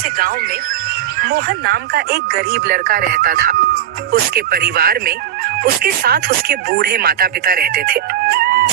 से गांव में मोहन नाम का एक गरीब लड़का रहता था। उसके परिवार में उसके साथ उसके बूढ़े माता पिता रहते थे।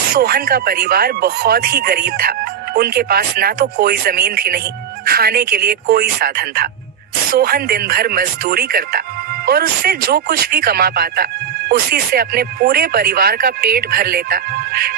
सोहन का परिवार बहुत ही गरीब था। उनके पास ना तो कोई जमीन थी, नहीं खाने के लिए कोई साधन था। सोहन दिन भर मजदूरी करता और उससे जो कुछ भी कमा पाता उसी से अपने पूरे परिवार का पेट भर लेता।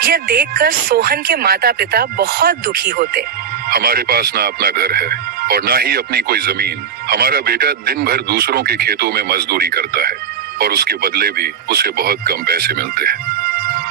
यह देखकर सोहन के माता पिता बहुत दुखी होते। हमारे पास ना अपना घर है और ना ही अपनी कोई जमीन। हमारा बेटा दिन भर दूसरों के खेतों में मजदूरी करता है और उसके बदले भी उसे बहुत कम पैसे मिलते हैं।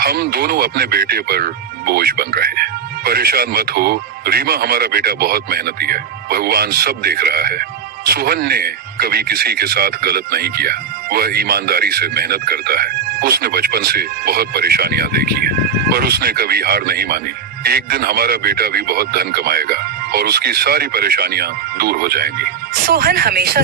हम दोनों अपने बेटे पर बोझ बन रहे हैं। परेशान मत हो रीमा, हमारा बेटा बहुत मेहनती है। भगवान सब देख रहा है। सोहन ने कभी किसी के साथ गलत नहीं किया। वह ईमानदारी से मेहनत करता है। उसने बचपन से बहुत परेशानियां देखी हैं, पर उसने कभी हार नहीं मानी। एक दिन हमारा बेटा भी बहुत धन कमाएगा और उसकी सारी परेशानियां दूर हो जाएंगी। सोहन हमेशा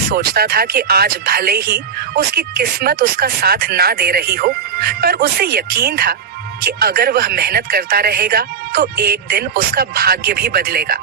सोचता था कि आज भले ही उसकी किस्मत उसका साथ ना दे रही हो, पर उसे यकीन था कि अगर वह मेहनत करता रहेगा तो एक दिन उसका भाग्य भी बदलेगा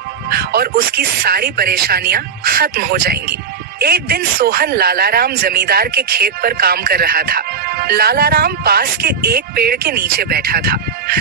और उसकी सारी परेशानियां खत्म हो जाएंगी। एक दिन सोहन लालाराम जमींदार के खेत पर काम कर रहा था। लालाराम पास के एक पेड़ के नीचे बैठा था।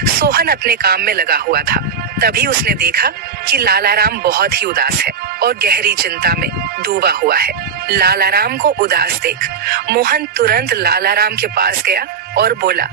सोहन अपने काम में लगा हुआ था। तभी उसने देखा कि लालाराम बहुत ही उदास है और गहरी चिंता में डूबा हुआ है। लालाराम को उदास देख मोहन तुरंत लालाराम के पास गया और बोला,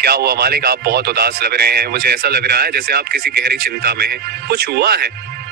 क्या हुआ मालिक, आप बहुत उदास लग रहे हैं। मुझे ऐसा लग रहा है जैसे आप किसी गहरी चिंता में हैं। कुछ हुआ है?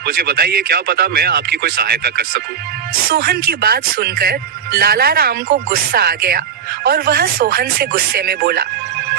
मुझे बताइए, क्या पता मैं आपकी कोई सहायता कर सकूं। सोहन की बात सुनकर लालाराम को गुस्सा आ गया और वह सोहन से गुस्से में बोला,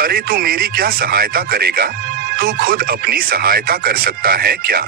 अरे तू मेरी क्या सहायता करेगा? तू खुद अपनी सहायता कर सकता है क्या?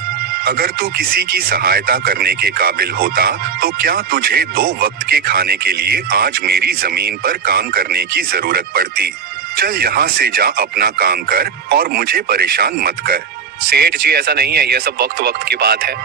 अगर तू किसी की सहायता करने के काबिल होता तो क्या तुझे 2 वक्त के खाने के लिए आज मेरी जमीन पर काम करने की जरूरत पड़ती? चल यहाँ से जा, अपना काम कर और मुझे परेशान मत कर। सेठ जी, ऐसा नहीं है। यह सब वक्त वक्त की बात है।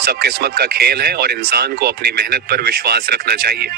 सब किस्मत का खेल है और इंसान को अपनी मेहनत पर विश्वास रखना चाहिए।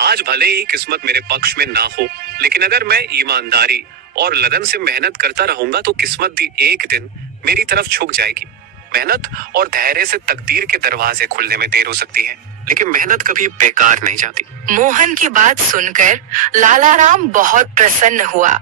आज भले ही किस्मत मेरे पक्ष में ना हो, लेकिन अगर मैं ईमानदारी और लगन से मेहनत करता रहूंगा तो किस्मत भी एक दिन मेरी तरफ झुक जाएगी। मेहनत और धैर्य से तकदीर के दरवाजे खुलने में देर हो सकती है, लेकिन मेहनत कभी बेकार नहीं जाती। मोहन की बात सुनकर लालाराम बहुत प्रसन्न हुआ।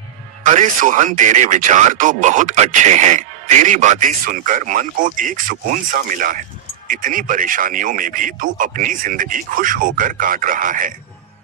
अरे सोहन, तेरे विचार तो बहुत अच्छे हैं। तेरी बातें सुनकर मन को एक सुकून सा मिला है। इतनी परेशानियों में भी तू अपनी जिंदगी खुश होकर काट रहा है।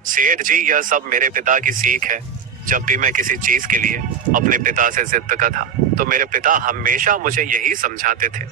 सेठ जी, यह सब मेरे पिता की सीख है। जब भी मैं किसी चीज के लिए अपने पिता से जिद करता था तो मेरे पिता हमेशा मुझे यही समझाते थे,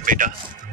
बेटा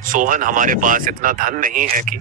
सोहन, हमारे पास इतना धन नहीं है कि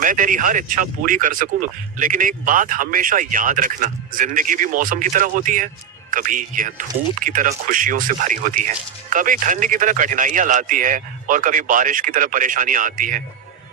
मैं तेरी हर इच्छा पूरी कर सकूं, लेकिन एक बात हमेशा याद रखना, जिंदगी भी मौसम की तरह होती है। कभी यह धूप की तरह खुशियों से भरी होती है, कभी ठंड की तरह कठिनाइयां लाती है और कभी बारिश की तरह परेशानियां आती है।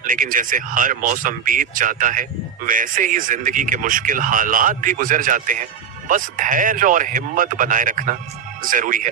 लेकिन जैसे हर मौसम बीत जाता है वैसे ही जिंदगी के मुश्किल हालात भी गुजर जाते हैं। बस धैर्य और हिम्मत बनाए रखना जरूरी है,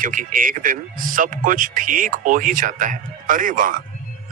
क्योंकि एक दिन सब कुछ ठीक हो ही जाता है। अरे वाह,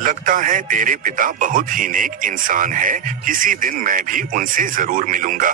लगता है तेरे पिता बहुत ही नेक इंसान है। किसी दिन मैं भी उनसे जरूर मिलूंगा।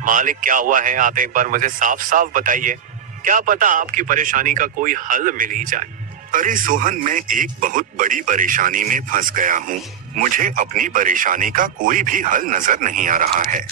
मालिक, क्या हुआ है? आप एक बार मुझे साफ साफ बताइए। क्या पता आपकी परेशानी का कोई हल मिल ही जाए। अरे सोहन, मैं एक बहुत बड़ी परेशानी में फंस गया हूँ। मुझे अपनी परेशानी का कोई भी हल नजर नहीं आ रहा है।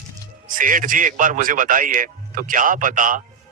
सेठ जी, एक बार मुझे बताइए, तो क्या पता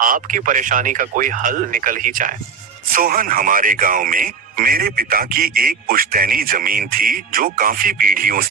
आपकी परेशानी का कोई हल निकल ही जाए। सोहन, हमारे गांव में मेरे पिता की एक पुश्तैनी जमीन थी जो काफी पीढ़ियों से